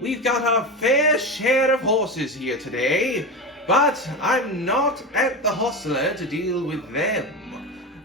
we've got our fair share of horses here today, but I'm not at the hostler to deal with them.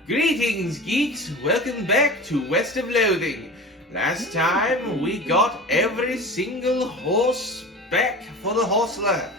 Greetings, geeks. Welcome back to West of Loathing. Last time we got every single horse back for the hostler,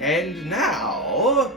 and now,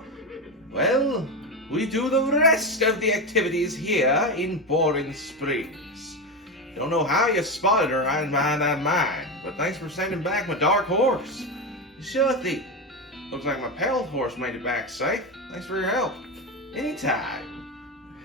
well, we do the rest of the activities here in Boring Springs. Don't know how you spotted her hiding behind that mine, but thanks for sending back my dark horse. Sure thing. Looks like my pale horse made it back safe. Thanks for your help. Anytime.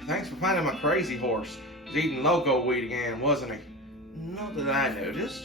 Thanks for finding my crazy horse. He was eating loco weed again, wasn't he? Not that I noticed.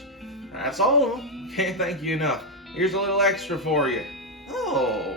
That's all. Can't thank you enough. Here's a little extra for you. Oh,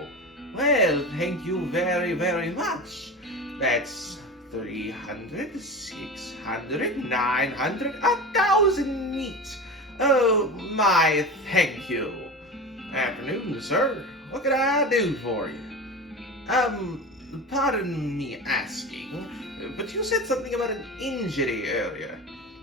well, thank you very, very much. That's 300, 600, 900, 1,000 neat. Oh, my, thank you. Afternoon, sir. What can I do for you? Pardon me asking, but you said something about an injury earlier.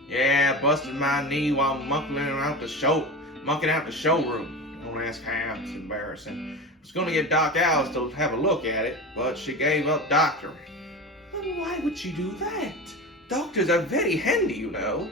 Yeah, busted my knee while monkeying out the showroom. Don't ask how, it's embarrassing. I was going to get Doc Alice to have a look at it, but she gave up doctoring. Why would she do that? Doctors are very handy, you know.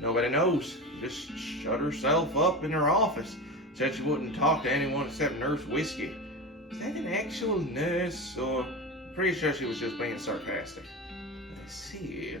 Nobody knows. Just shut herself up in her office. Said she wouldn't talk to anyone except Nurse Whiskey. Is that an actual nurse, or... Pretty sure she was just being sarcastic. I see.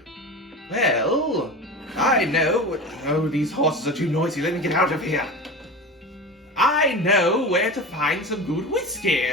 Well, I know... Oh, these horses are too noisy. Let me get out of here. I know where to find some good whiskey.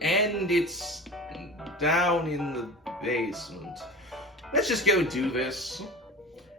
And it's down in the basement. Let's just go do this.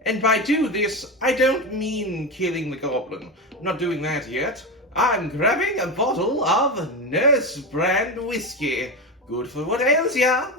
And by do this, I don't mean killing the goblin. I'm not doing that yet. I'm grabbing a bottle of Nurse brand whiskey. Good for what ails ya.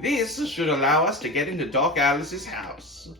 This should allow us to get into Doc Alice's house.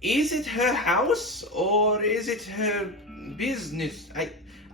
Is it her house, or is it her business? I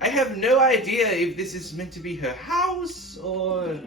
have no idea if this is meant to be her house, or...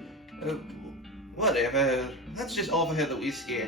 whatever. Let's just offer her the whiskey.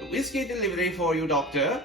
A whiskey delivery for you, Doctor.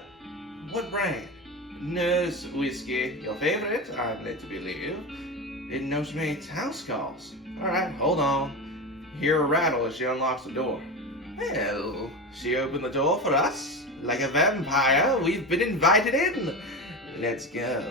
What brand? Nurse whiskey. Your favorite, I'm led to believe. Didn't know she made house calls. Alright, hold on. Hear a rattle as she unlocks the door. Well, she opened the door for us. Like a vampire, we've been invited in. Let's go.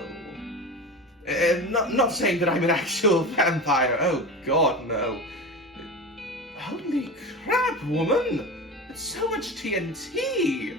Not saying that I'm an actual vampire. Oh, God, no. Holy crap, woman! It's so much TNT!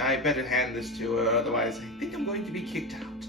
I better hand this to her, otherwise I think I'm going to be kicked out.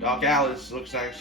Doc Alice looks like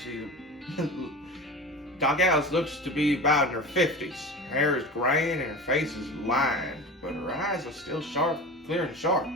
Doc Alice looks to be about in her 50s. Her hair is gray and her face is lined, but her eyes are still sharp, clear and sharp.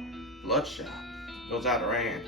Bloodshot. Goes out her hand.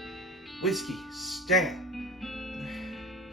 Whiskey, stab.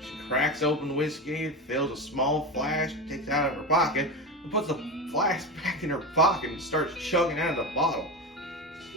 She cracks open the whiskey, fills a small flask, takes it out of her pocket, and puts the flask back in her pocket and starts chugging out of the bottle.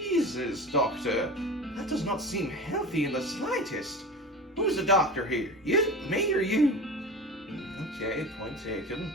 Jesus, Doctor, that does not seem healthy in the slightest. Who's the doctor here? You, me, or you? Okay, point taken.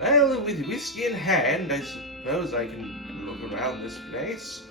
Well, with whiskey in hand, I suppose I can look around this place.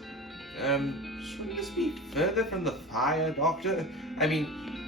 Shouldn't this be further from the fire, Doctor? I mean,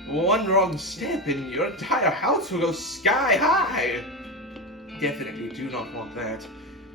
one wrong step and your entire house will go sky high. Definitely do not want that.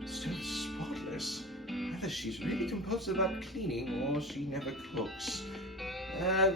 Still spotless. Either she's really compulsive about cleaning, or she never cooks.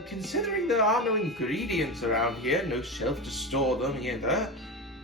Considering there are no ingredients around here, no shelf to store them either,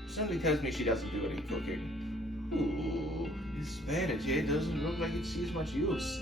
certainly tells me she doesn't do any cooking. Ooh, this vanity doesn't look like it sees much use.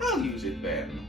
I'll use it then.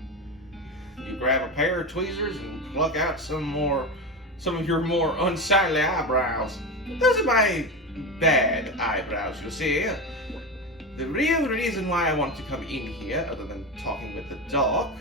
You grab a pair of tweezers and pluck out some of your more unsightly eyebrows. Those are my bad eyebrows, you see. The real reason why I want to come in here, other than talking with the doc,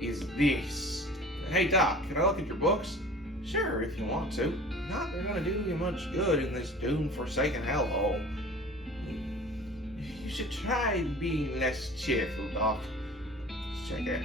is this. Hey Doc, can I look at your books? Sure, if you want to. Not they're gonna do you much good in this doomed forsaken hellhole. You should try being less cheerful, Doc. Let's check it.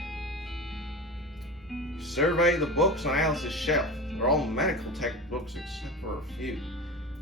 Survey the books on Alice's shelf. They're all medical textbooks except for a few.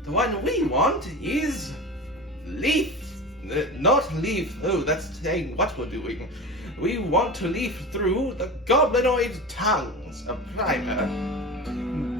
The one we want is Leaf. Not Leaf. Oh, that's saying what we're doing. we want to leaf through the Goblinoid Tongues, a primer.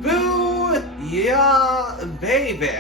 Boo! Yeah, baby!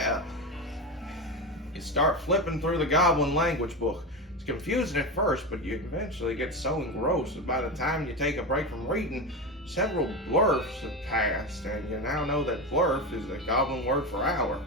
You start flipping through the Goblin language book. It's confusing at first, but you eventually get so engrossed that by the time you take a break from reading, several blurfs have passed, and you now know that blurf is a Goblin word for hour.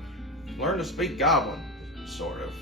Learn to speak Goblin, sort of.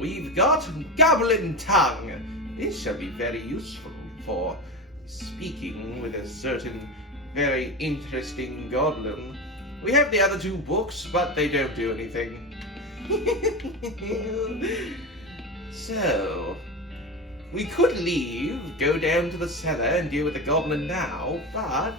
We've got Goblin Tongue. This shall be very useful for speaking with a certain very interesting goblin. We have the other two books, but they don't do anything. So, we could leave, go down to the cellar and deal with the goblin now, but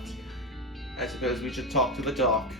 I suppose we should talk to the doc.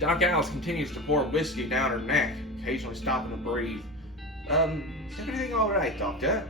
Doc Alice continues to pour whiskey down her neck, occasionally stopping to breathe. Is everything alright, Doctor?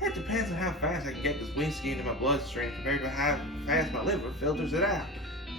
That depends on how fast I can get this whiskey into my bloodstream compared to how fast my liver filters it out.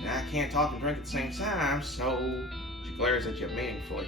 And I can't talk and drink at the same time, so... She glares at you meaningfully.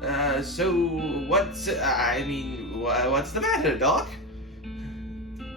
What's the matter, Doc?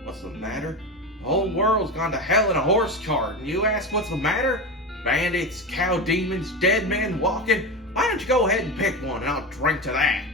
What's the matter? The whole world's gone to hell in a horse cart, and you ask what's the matter? Bandits, cow demons, dead men walking? Why don't you go ahead and pick one, and I'll drink to that.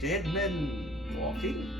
Dead men walking?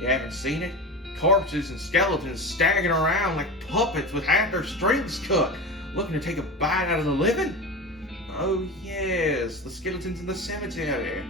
You haven't seen it? Corpses and skeletons staggering around like puppets with half their strings cut, looking to take a bite out of the living? Oh yes, the skeletons in the cemetery.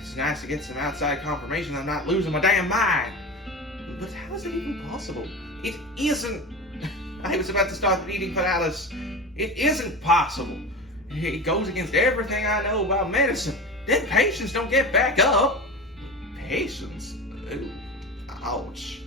It's nice to get some outside confirmation I'm not losing my damn mind. But how is that even possible? It isn't. I was about to start eating for Alice. It isn't possible. It goes against everything I know about medicine. Dead patients don't get back up. Patients? Ooh, ouch.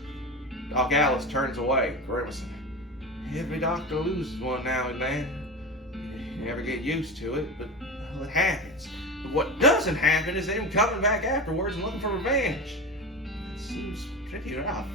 Doc Alice turns away, grimacing. Every doctor loses one now and then. You never get used to it, but well, it happens. But what doesn't happen is them coming back afterwards and looking for revenge. It seems pretty rough.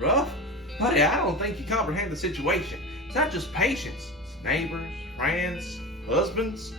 Rough? Buddy, I don't think you comprehend the situation. It's not just patients. It's neighbors, friends, husbands.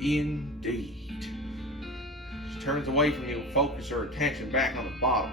Indeed. She turns away from you and focuses her attention back on the bottle.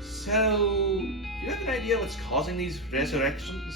So, do you have an idea what's causing these resurrections?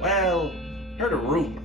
Well, I heard a rumor.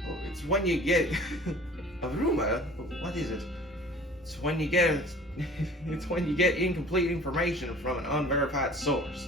Well, it's when you get... a rumor? What is it? It's when you get incomplete information from an unverified source.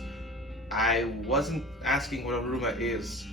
I wasn't asking what a rumor is.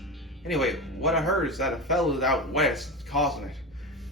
Anyway, what I heard is that a fellow out west is causing it.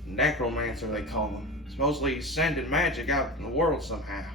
Necromancer, they call him. Supposedly sending magic out in the world somehow.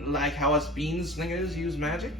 Like how us bean slingers use magic?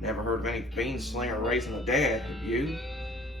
Never heard of any bean slinger raising the dead, have you?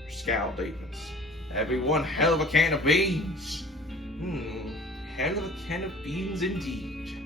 Or scowl demons. That'd be one hell of a can of beans. Hell of a can of beans indeed.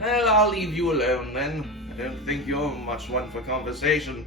Well, I'll leave you alone then. I don't think you're much one for conversation.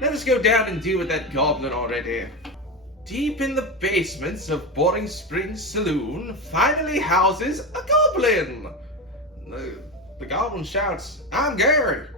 Let us go down and deal with that goblin already. Deep in the basements of Boring Springs Saloon finally houses a goblin. The goblin shouts, "I'm Gary."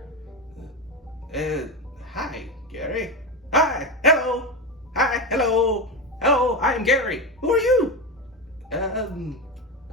Hi, Gary. Hi, hello. Hi, hello. Hello, I'm Gary. Who are you?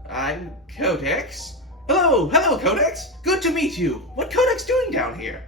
I'm Codex. Hello, Codex. Good to meet you. What Codex doing down here?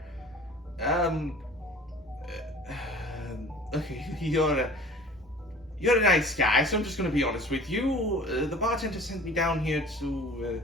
Okay, you're a nice guy, so I'm just gonna be honest with you. The bartender sent me down here to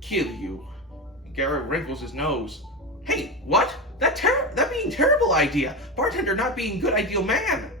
kill you. Gary wrinkles his nose. Hey, what? That being terrible idea. Bartender not being good ideal man.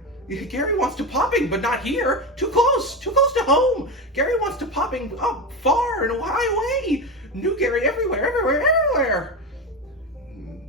Gary wants to popping, but not here. Too close to home. Gary wants to popping up far and a high way. New Gary everywhere.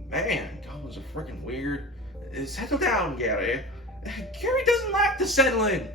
Man, goblins are freaking weird. Settle down, Gary. Gary doesn't like to settle in.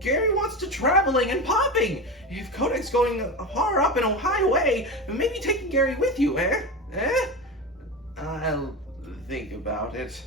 Gary wants to traveling and popping. If Codex going far up in a highway, maybe taking Gary with you, eh? I'll think about it.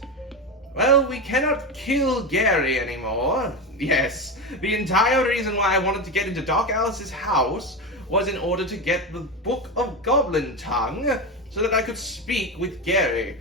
Well, we cannot kill Gary anymore. Yes, the entire reason why I wanted to get into Doc Alice's house was in order to get the Book of Goblin Tongue so that I could speak with Gary.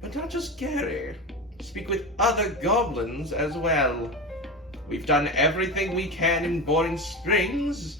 But not just Gary. Speak with other goblins as well. We've done everything we can in Boring Springs.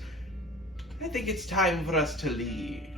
I think it's time for us to leave.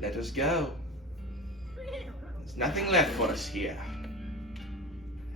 Let us go. There's nothing left for us here.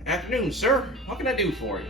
Afternoon, sir. What can I do for you?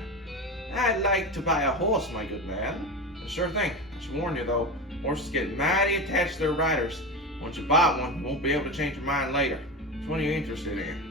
I'd like to buy a horse, my good man. Sure thing. I should warn you, though. Horses get mighty attached to their riders. Once you bought one, you won't be able to change your mind later. Which one are you interested in?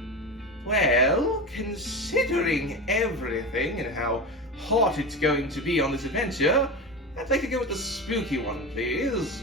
Well, considering everything and how hot it's going to be on this adventure, I'd like to go with the spooky one, please.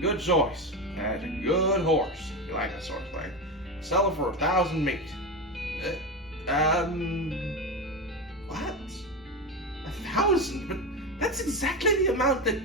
Good choice. That's a good horse, if you like that sort of thing. Sell it for 1,000 meat. What? 1,000? But that's exactly the amount that...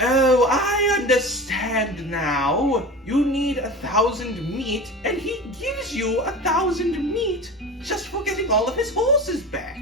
Oh, I understand now. You need 1,000 meat, and he gives you 1,000 meat just for getting all of his horses back.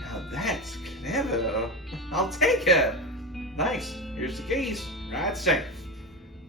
Now that's clever. I'll take her. Nice. Here's the keys. Ride safe.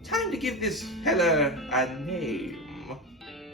Time to give this fella a name.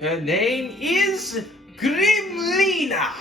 Her name is Grimlina.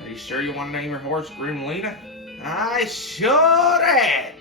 Are you sure you want to name your horse Grimlina? I sure am.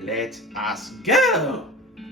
Let us go.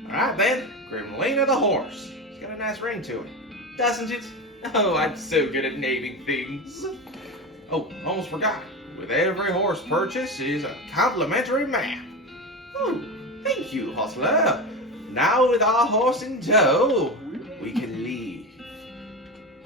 Alright then, Grimlina the horse. It's got a nice ring to it, doesn't it? Oh, I'm so good at naming things. Oh, almost forgot. With every horse purchase is a complimentary map. Oh, thank you, hostler. Now with our horse in tow, we can leave.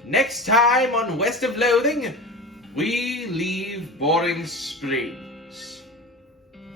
Next time on West of Loathing, we leave Boring Springs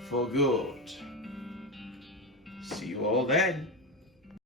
for good. See you all then.